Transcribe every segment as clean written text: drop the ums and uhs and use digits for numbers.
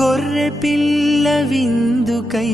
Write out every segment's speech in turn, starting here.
గొర్రె పిల్ల విందుకై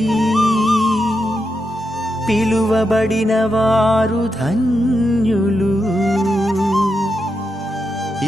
పిలువబడిన వారు ధన్యులు.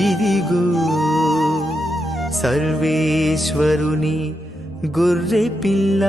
ఇదిగో సర్వేశ్వరుని గొర్రె పిల్ల.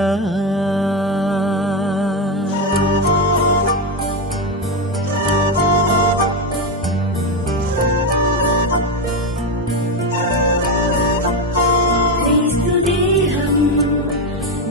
క్రీస్తు దేహం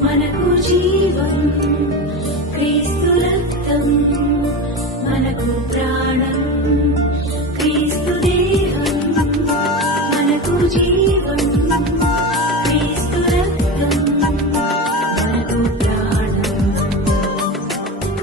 మనకు జీవం, క్రీస్తు రక్తం మనకు ప్రాణం. క్రీస్తు దేహం మనకు జీవం, క్రీస్తు రక్తం మనకు ప్రాణం.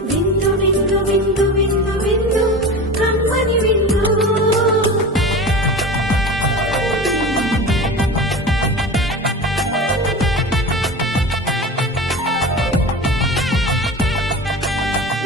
విందు విందు విందు విందు విందు కమ్మని విందు.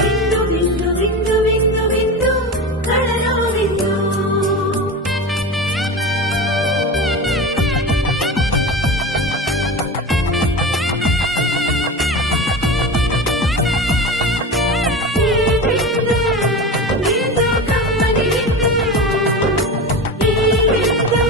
విందు విందు విందు విందు విందు కడలో విందు. ఈ విందు విందు కమ్మని విందు. ఈ విందు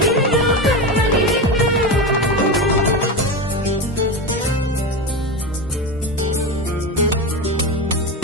విందు కమ్మని విందు.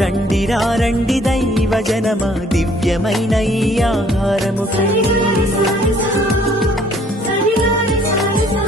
రండిరా రండి దైవ జనమ, దివ్యమైన ఈ ఆహారము సరిగారి సారిసా, సరిగారి సారిసా.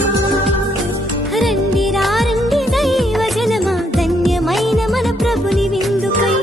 రండి రండి దైవ జనమా, ధన్యమైన మన ప్రభుని విందుకై.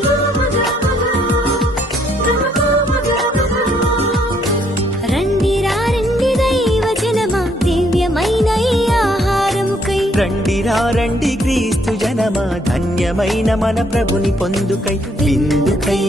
రండి రండి దైవ జనమా, దివ్యమైన ఈ ఆహారముకై. రండిరా రండి క్రీస్తు జనమ, ధన్యమైన మన ప్రభుని పొందుకై. విందుకై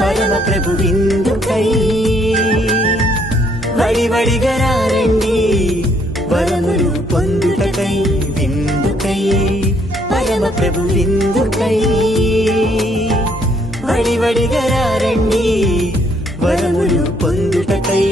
పరమ ప్రభు విందుకై. వడివడిగా రండి వరములు పొందుటకై. విందుకై పరమ ప్రభు విందుకై. వడివడిగా రండి వరములు పొందుటకై.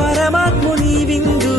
పరమాత్ముని విందు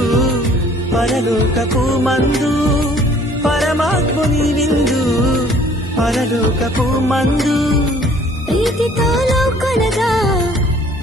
పరలోకపు మందు. పరమాత్ముని విందు పరలోకపు మందు. ప్రీతితో లోకొనగా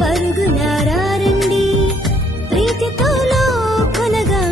పరుగునారా రండి. ప్రీతితో లోకొనగా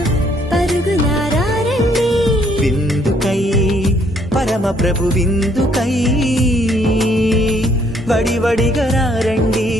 పరుగునారా రండి. విందుకై పరమ ప్రభు విందుకై. వడివడిగా రండి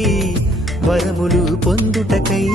వరములు పొందుటకై.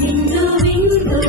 విందు విందు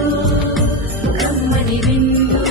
కమ్మని విందు.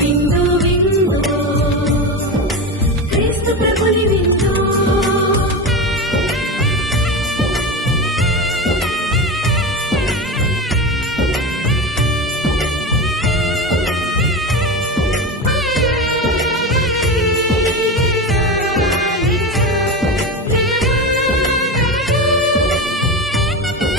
విందు విందు క్రీస్తు ప్రభుని విందు.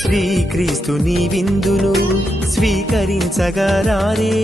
శ్రీక్రీస్తుని విందును స్వీకరించగరారే.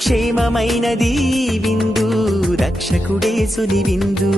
క్షేమమైనది ఈ విందు, రక్షకుడేసుని విందు.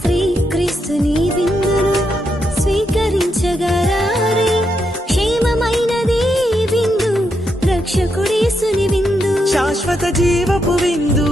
శ్రీక్రీస్తుని విందును స్వీకరించగరారే. క్షేమమైనది ఈ విందు, రక్షకుడేసుని విందు. శాశ్వత జీవపు విందు,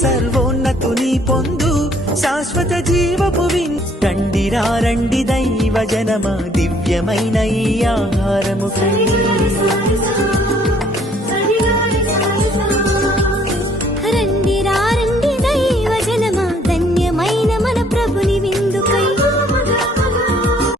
సర్వోన్నతుని పొందు. శాశ్వత జీవపు విందు. రండిరా రండి దైవ జనమ, దివ్యమైన ఈ ఆహారము. సరిగారి సారిసా,